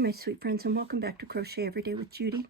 my sweet friends, and welcome back to Crochet Every Day with Judy.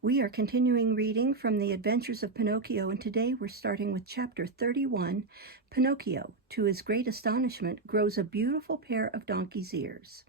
We are continuing reading from the Adventures of Pinocchio, and today we're starting with Chapter 31. Pinocchio, to his great astonishment, grows a beautiful pair of donkey's ears.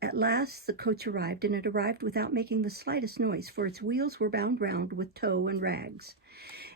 At last the coach arrived, and it arrived without making the slightest noise, for its wheels were bound round with tow and rags.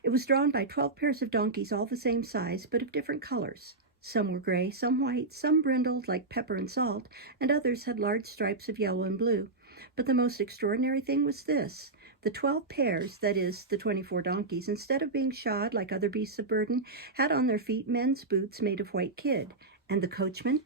It was drawn by 12 pairs of donkeys, all the same size, but of different colors. Some were gray, some white, some brindled like pepper and salt, and others had large stripes of yellow and blue. But the most extraordinary thing was this. The 12 pairs, that is, the 24 donkeys, instead of being shod like other beasts of burden, had on their feet men's boots made of white kid. And the coachman?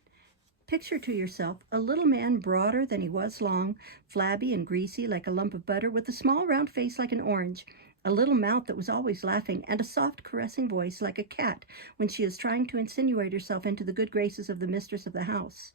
Picture to yourself a little man broader than he was long, flabby and greasy like a lump of butter, with a small round face like an orange, a little mouth that was always laughing, and a soft caressing voice like a cat when she is trying to insinuate herself into the good graces of the mistress of the house.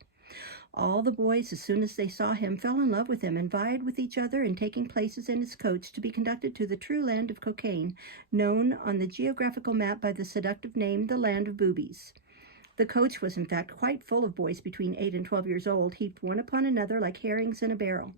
All the boys, as soon as they saw him, fell in love with him and vied with each other in taking places in his coach to be conducted to the true land of cocaine, known on the geographical map by the seductive name the land of Boobies. The coach was in fact quite full of boys between 8 and 12 years old, heaped one upon another like herrings in a barrel.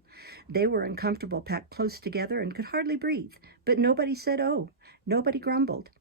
They were uncomfortable, packed close together, and could hardly breathe, but nobody said, "Oh," nobody grumbled.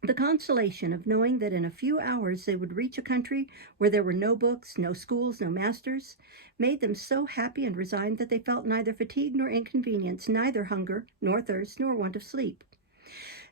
The consolation of knowing that in a few hours they would reach a country where there were no books, no schools, no masters, made them so happy and resigned that they felt neither fatigue nor inconvenience, neither hunger, nor thirst, nor want of sleep.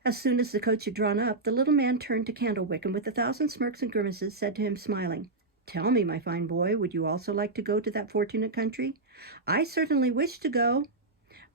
As soon as the coach had drawn up, the little man turned to Candlewick, and with 1,000 smirks and grimaces said to him, smiling, "Tell me, my fine boy, would you also like to go to that fortunate country? I certainly wish to go.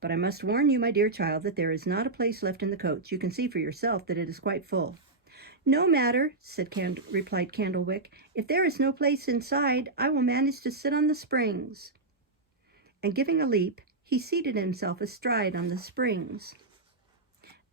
But I must warn you, my dear child, that there is not a place left in the coach. You can see for yourself that it is quite full." "No matter," replied Candlewick. "If there is no place inside, I will manage to sit on the springs." And giving a leap, he seated himself astride on the springs.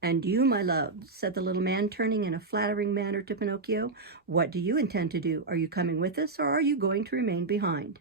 "And you, my love," said the little man, turning in a flattering manner to Pinocchio, "what do you intend to do? Are you coming with us, or are you going to remain behind?"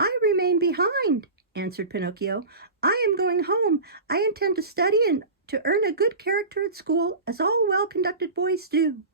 "I remain behind," answered Pinocchio. "I am going home. I intend to study and to earn a good character at school, as all well-conducted boys do."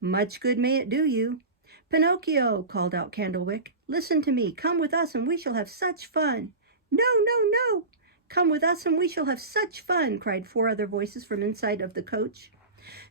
"Much good may it do you." "Pinocchio," called out Candlewick, "listen to me. Come with us, and we shall have such fun." "No, no, no." "Come with us, and we shall have such fun," cried 4 other voices from inside of the coach.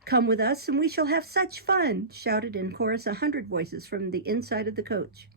"Come with us, and we shall have such fun," shouted in chorus 100 voices from the inside of the coach.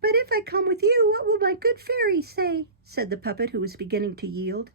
"But if I come with you, what will my good fairy say?" said the puppet, who was beginning to yield.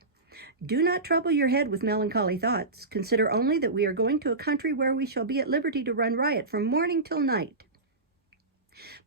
"Do not trouble your head with melancholy thoughts. Consider only that we are going to a country where we shall be at liberty to run riot from morning till night."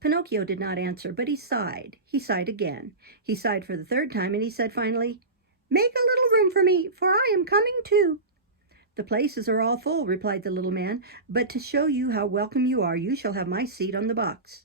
Pinocchio did not answer, but he sighed. He sighed again. He sighed for the 3rd time, and he said finally, "Make a little room for me, for I am coming too." "The places are all full," replied the little man, "but to show you how welcome you are, you shall have my seat on the box."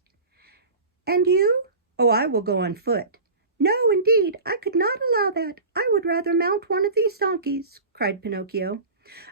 "And you?" "Oh, I will go on foot." "No, indeed, I could not allow that. I would rather mount one of these donkeys," cried Pinocchio.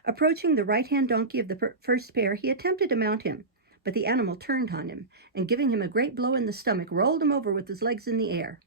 Approaching the right-hand donkey of the first pair, he attempted to mount him, but the animal turned on him, and giving him a great blow in the stomach, rolled him over with his legs in the air.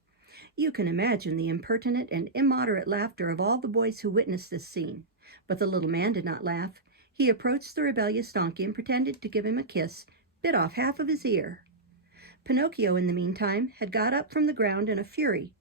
You can imagine the impertinent and immoderate laughter of all the boys who witnessed this scene. But the little man did not laugh. He approached the rebellious donkey and pretended to give him a kiss, bit off half of his ear. Pinocchio, in the meantime, had got up from the ground in a fury,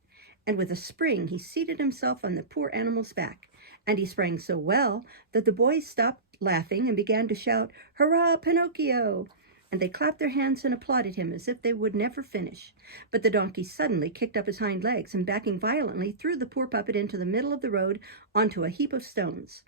and with a spring he seated himself on the poor animal's back, and he sprang so well that the boys stopped laughing and began to shout, "Hurrah, Pinocchio!" And they clapped their hands and applauded him as if they would never finish. But the donkey suddenly kicked up his hind legs, and backing violently, threw the poor puppet into the middle of the road onto a heap of stones.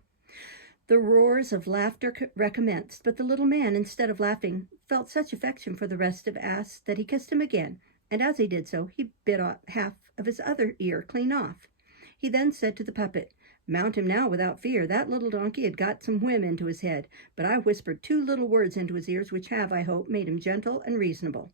The roars of laughter recommenced, but the little man, instead of laughing, felt such affection for the restive ass that he kissed him again, and as he did so, he bit off half of his other ear clean off. He then said to the puppet, "Mount him now without fear. That little donkey had got some whim into his head, but I whispered 2 little words into his ears which have, I hope, made him gentle and reasonable."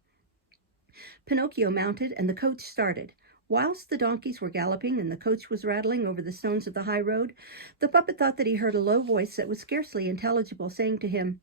Pinocchio mounted, and the coach started. Whilst the donkeys were galloping and the coach was rattling over the stones of the high road, the puppet thought that he heard a low voice that was scarcely intelligible, saying to him,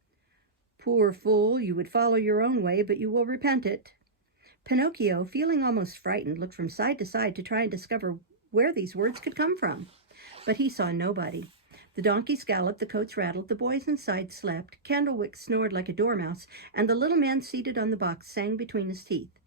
"Poor fool, you would follow your own way, but you will repent it." Pinocchio, feeling almost frightened, looked from side to side to try and discover where these words could come from. But he saw nobody. The donkeys galloped, the coach rattled, the boys inside slept, Candlewick snored like a dormouse, and the little man seated on the box sang between his teeth,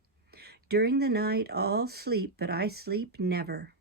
During the night all sleep, but I sleep never."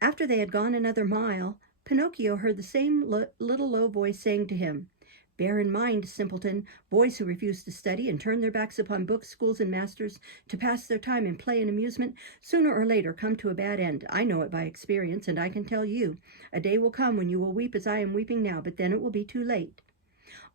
After they had gone another mile, Pinocchio heard the same little low voice saying to him, "Bear in mind, simpleton, boys who refuse to study and turn their backs upon books, schools, and masters to pass their time in play and amusement, sooner or later come to a bad end. I know it by experience, and I can tell you, a day will come when you will weep as I am weeping now, but then it will be too late."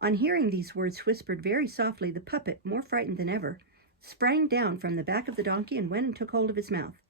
On hearing these words whispered very softly, the puppet, more frightened than ever, sprang down from the back of the donkey and went and took hold of his mouth.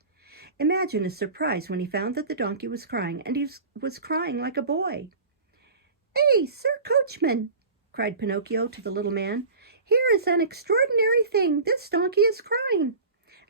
Imagine his surprise when he found that the donkey was crying, and he was crying like a boy. "Hey, Sir Coachman!" cried Pinocchio to the little man. "Here is an extraordinary thing. This donkey is crying."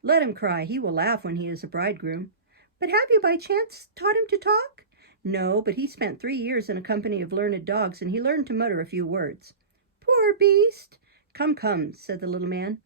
"Let him cry. He will laugh when he is a bridegroom." "But have you by chance taught him to talk?" "No, but he spent 3 years in a company of learned dogs, and he learned to mutter a few words." "Poor beast!" "Come, come," said the little man.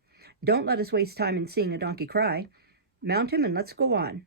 "Don't let us waste time in seeing a donkey cry. Mount him and let's go on.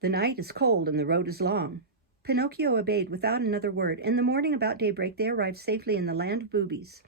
The night is cold and the road is long." Pinocchio obeyed without another word. In the morning about daybreak they arrived safely in the land of Boobies.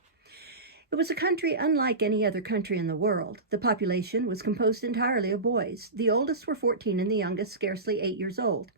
It was a country unlike any other country in the world. The population was composed entirely of boys. The oldest were 14 and the youngest scarcely 8 years old.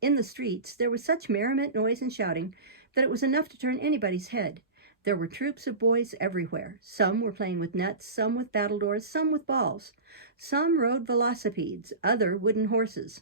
In the streets there was such merriment, noise, and shouting that it was enough to turn anybody's head. There were troops of boys everywhere. Some were playing with nuts, some with battledores, some with balls. Some rode velocipedes, other wooden horses.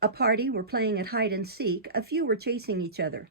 A party were playing at hide and seek, a few were chasing each other.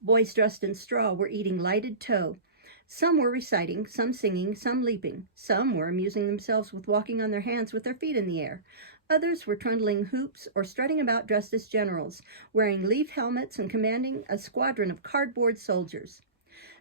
Boys dressed in straw were eating lighted tow. Some were reciting, some singing, some leaping. Some were amusing themselves with walking on their hands with their feet in the air. Others were trundling hoops or strutting about dressed as generals, wearing leaf helmets and commanding a squadron of cardboard soldiers.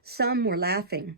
Some were laughing,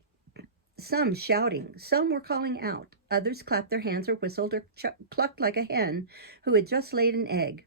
some shouting, some were calling out. Others clapped their hands or whistled or clucked like a hen who had just laid an egg.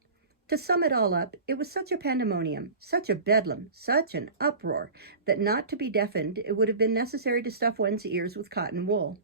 To sum it all up, it was such a pandemonium, such a bedlam, such an uproar, that not to be deafened, it would have been necessary to stuff one's ears with cotton wool.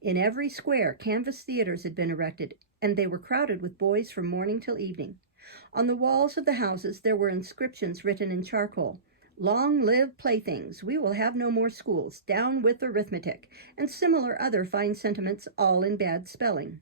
In every square, canvas theaters had been erected, and they were crowded with boys from morning till evening. On the walls of the houses there were inscriptions written in charcoal. "Long live playthings, we will have no more schools, down with arithmetic," and similar other fine sentiments, all in bad spelling.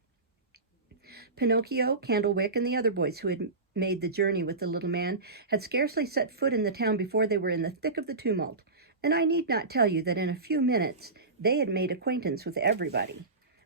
Pinocchio, Candlewick, and the other boys who had made the journey with the little man had scarcely set foot in the town before they were in the thick of the tumult, and I need not tell you that in a few minutes they had made acquaintance with everybody.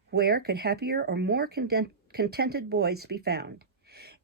Where could happier or more contented boys be found?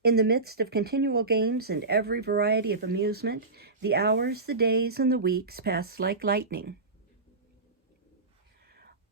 In the midst of continual games and every variety of amusement, the hours, the days, and the weeks passed like lightning.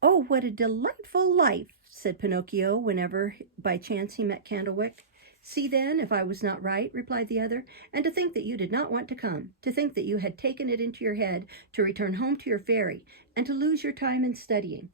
"Oh, what a delightful life!" said Pinocchio whenever by chance he met Candlewick. "See then if I was not right," replied the other, "and to think that you did not want to come, to think that you had taken it into your head to return home to your fairy, and to lose your time in studying.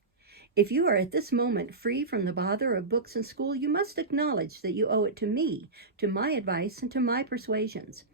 If you are at this moment free from the bother of books and school, you must acknowledge that you owe it to me, to my advice, and to my persuasions.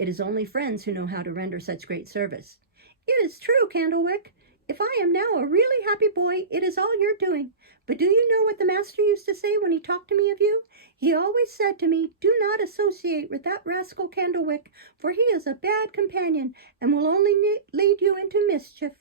It is only friends who know how to render such great service." "It is true, Candlewick. If I am now a really happy boy, it is all your doing. But do you know what the master used to say when he talked to me of you? He always said to me, 'Do not associate with that rascal Candlewick, for he is a bad companion and will only lead you into mischief.'"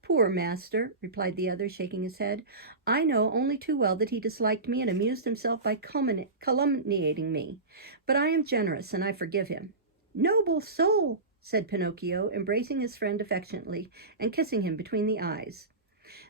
"Poor master," replied the other, shaking his head. "I know only too well that he disliked me and amused himself by calumniating me. But I am generous, and I forgive him." "Noble soul!" said Pinocchio, embracing his friend affectionately and kissing him between the eyes.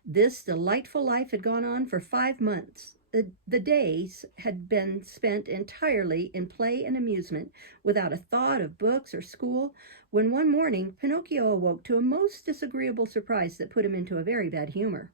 This delightful life had gone on for 5 months. The days had been spent entirely in play and amusement, without a thought of books or school, when one morning Pinocchio awoke to a most disagreeable surprise that put him into a very bad humor.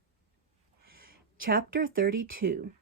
Chapter 32.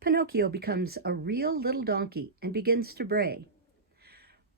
Pinocchio becomes a real little donkey and begins to bray.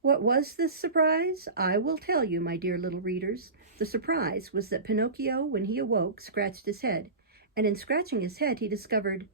What was this surprise? I will tell you, my dear little readers. The surprise was that Pinocchio, when he awoke, scratched his head, and in scratching his head he discovered—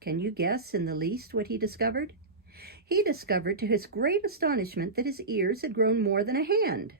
Can you guess in the least what he discovered? He discovered to his great astonishment that his ears had grown more than a hand.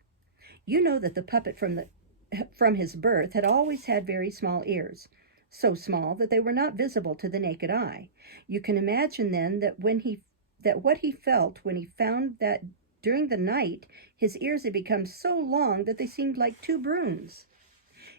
You know that the puppet from his birth had always had very small ears, so small that they were not visible to the naked eye. You can imagine then that what he felt when he found that during the night his ears had become so long that they seemed like 2 brooms.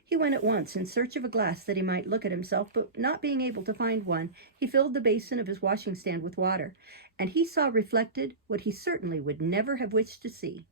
He went at once in search of a glass that he might look at himself, but not being able to find one, he filled the basin of his washing stand with water, and he saw reflected what he certainly would never have wished to see.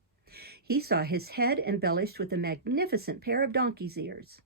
He saw his head embellished with a magnificent pair of donkey's ears.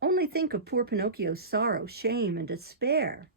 Only think of poor Pinocchio's sorrow, shame, and despair.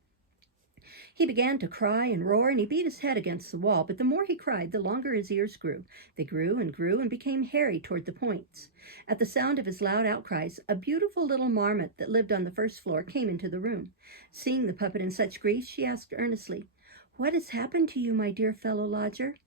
He began to cry and roar, and he beat his head against the wall, but the more he cried, the longer his ears grew. They grew and became hairy toward the points. At the sound of his loud outcries, a beautiful little marmot that lived on the first floor came into the room. Seeing the puppet in such grief, she asked earnestly, "What has happened to you, my dear fellow lodger?"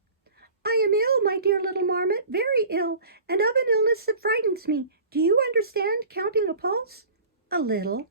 "I am ill, my dear little marmot, very ill, and of an illness that frightens me. Do you understand counting a pulse?" "A little."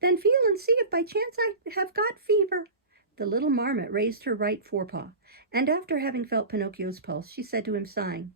"Then feel and see if by chance I have got fever." The little marmot raised her right forepaw, and after having felt Pinocchio's pulse, she said to him, sighing,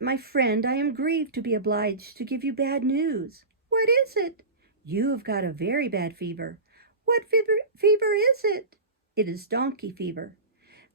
My friend, I am grieved to be obliged to give you bad news." "What is it?" "You have got a very bad fever." "What fever is it?" "It is donkey fever."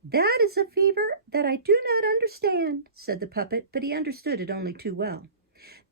"That is a fever that I do not understand," said the puppet, but he understood it only too well.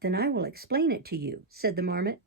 "Then I will explain it to you," said the marmot.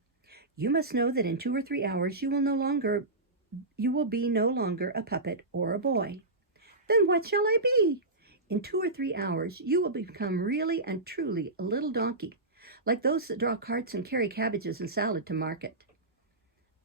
"You must know that in 2 or 3 hours you will be no longer a puppet or a boy." "Then what shall I be?" "In 2 or 3 hours you will become really and truly a little donkey, like those that draw carts and carry cabbages and salad to market."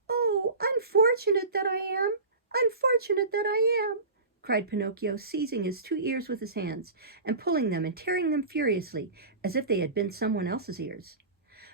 "Oh, unfortunate that I am! Unfortunate that I am!" cried Pinocchio, seizing his 2 ears with his hands and pulling them and tearing them furiously, as if they had been someone else's ears.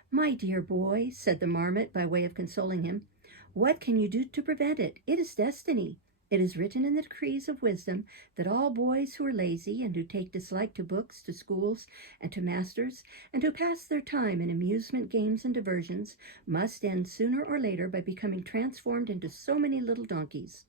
"My dear boy," said the marmot by way of consoling him, "what can you do to prevent it? It is destiny. It is written in the decrees of wisdom that all boys who are lazy and who take dislike to books, to schools, and to masters, and who pass their time in amusement, games, and diversions, must end sooner or later by becoming transformed into so many little donkeys."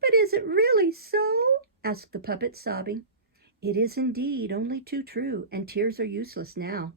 "But is it really so?" asked the puppet, sobbing. "It is indeed, only too true, and tears are useless now.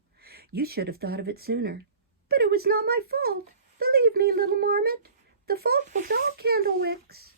You should have thought of it sooner." "But it was not my fault. Believe me, little marmot, the fault was all Candlewick's."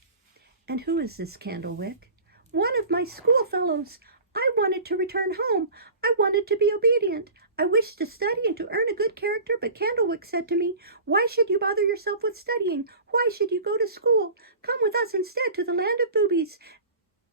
"And who is this Candlewick?" "One of my schoolfellows. I wanted to return home. I wanted to be obedient. I wished to study and to earn a good character, but Candlewick said to me, 'Why should you bother yourself with studying? Why should you go to school? Come with us instead to the land of Boobies.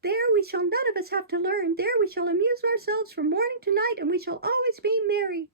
There we shall none of us have to learn. There we shall amuse ourselves from morning to night, and we shall always be merry.'"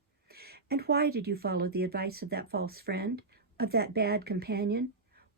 "And why did you follow the advice of that false friend, of that bad companion?"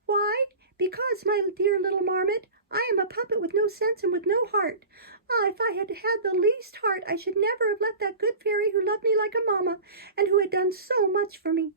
"Why? Because, my dear little marmot, I am a puppet with no sense and with no heart. Ah, if I had had the least heart, I should never have let that good fairy who loved me like a mamma, and who had done so much for me.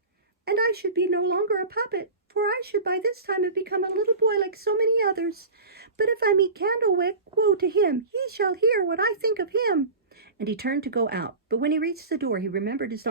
And I should be no longer a puppet, for I should by this time have become a little boy like so many others. But if I meet Candlewick, woe to him! He shall hear what I think of him." And he turned to go out, but when he reached the door, he remembered his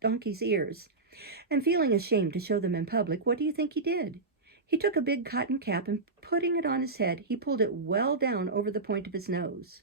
donkey's ears, and feeling ashamed to show them in public, what do you think he did? He took a big cotton cap, and putting it on his head, he pulled it well down over the point of his nose.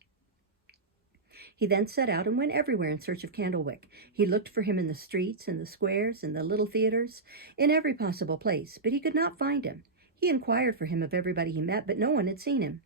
He then set out and went everywhere in search of Candlewick. He looked for him in the streets, in the squares, in the little theaters, in every possible place, but he could not find him. He inquired for him of everybody he met, but no one had seen him.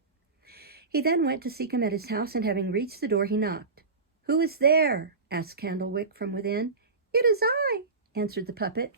He then went to seek him at his house, and having reached the door, he knocked. "Who is there?" asked Candlewick from within. "It is I," answered the puppet.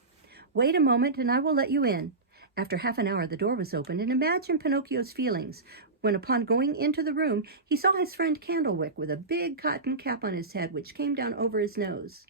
"Wait a moment, and I will let you in." After half an hour, the door was opened, and imagine Pinocchio's feelings when, upon going into the room, he saw his friend Candlewick with a big cotton cap on his head, which came down over his nose.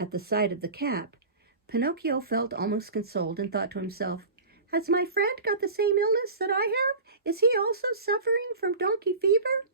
At the sight of the cap, Pinocchio felt almost consoled and thought to himself, "Has my friend got the same illness that I have? Is he also suffering from donkey fever?"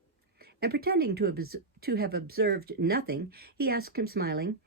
And pretending to have observed nothing, he asked him, smiling,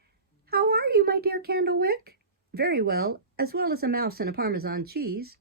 "How are you, my dear Candlewick?" "Very well as a mouse and a Parmesan cheese."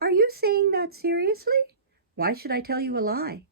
"Are you saying that seriously?" "Why should I tell you a lie?"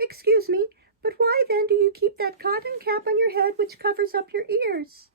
"Excuse me, but why then do you keep that cotton cap on your head which covers up your ears?"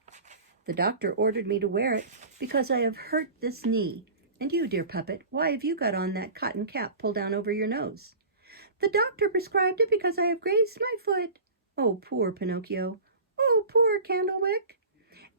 "The doctor ordered me to wear it because I have hurt this knee. And you, dear puppet, why have you got on that cotton cap pulled down over your nose?" "The doctor prescribed it because I have grazed my foot." "Oh, poor Pinocchio." "Oh, poor Candlewick."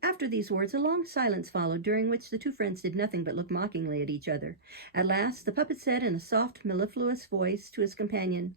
After these words, a long silence followed, during which the two friends did nothing but look mockingly at each other. At last, the puppet said in a soft, mellifluous voice to his companion,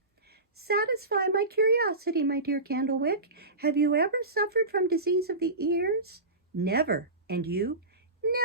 "Satisfy my curiosity, my dear Candlewick. Have you ever suffered from disease of the ears?" "Never," And you?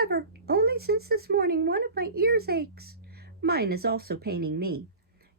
Never, only since this morning one of my ears aches. Mine is also paining me.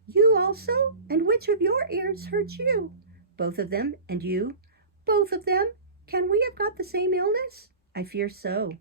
You also? And which of your ears hurts you? Both of them. And you? Both of them. Can we have got the same illness? I fear so.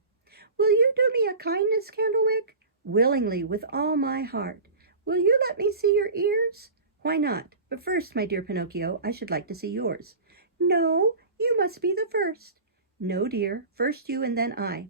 Will you do me a kindness, Candlewick? Willingly, with all my heart. Will you let me see your ears? Why not? But first, my dear Pinocchio, I should like to see yours. No, you must be the first. No, dear, first you and then I.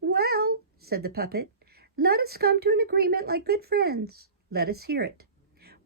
Well, said the puppet, let us come to an agreement like good friends. Let us hear it.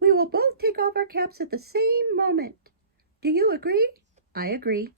We will both take off our caps at the same moment. Do you agree? I agree.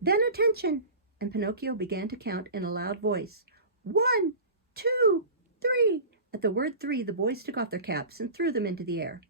Then attention. And Pinocchio began to count in a loud voice. 1, 2, 3. At the word 3, the boys took off their caps and threw them into the air.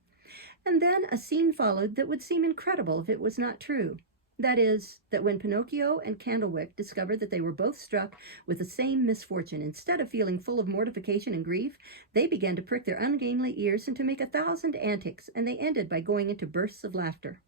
And then a scene followed that would seem incredible if it was not true. That is, that when Pinocchio and Candlewick discovered that they were both struck with the same misfortune, instead of feeling full of mortification and grief, they began to prick their ungainly ears and to make 1,000 antics, and they ended by going into bursts of laughter.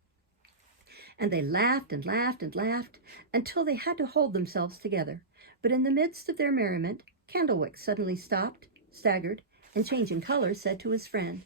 And they laughed and laughed and laughed until they had to hold themselves together. But in the midst of their merriment, Candlewick suddenly stopped, staggered, and changing color, said to his friend,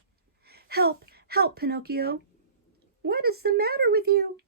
Help, help, Pinocchio. What is the matter with you?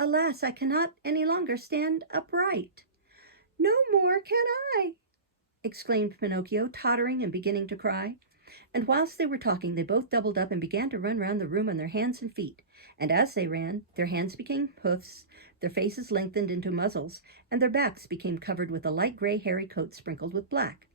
Alas, I cannot any longer stand upright. No more can I, exclaimed Pinocchio, tottering and beginning to cry. And whilst they were talking, they both doubled up and began to run round the room on their hands and feet. And as they ran, their hands became hoofs, their faces lengthened into muzzles, and their backs became covered with a light gray hairy coat sprinkled with black.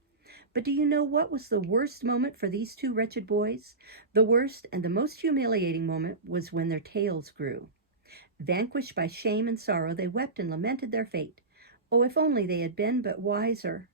But do you know what was the worst moment for these two wretched boys? The worst and the most humiliating moment was when their tails grew. Vanquished by shame and sorrow, they wept and lamented their fate. Oh, if only they had been but wiser!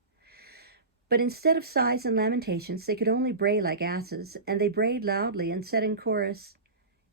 But instead of sighs and lamentations, they could only bray like asses, and they brayed loudly and said in chorus,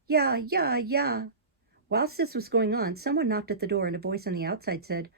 Ya, ya, ya. Whilst this was going on, someone knocked at the door, and a voice on the outside said,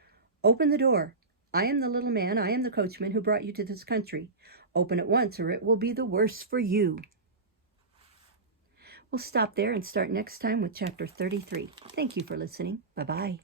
Open the door. I am the little man, I am the coachman who brought you to this country. Open at once, or it will be the worse for you. We'll stop there and start next time with Chapter 33. Thank you for listening. Bye-bye.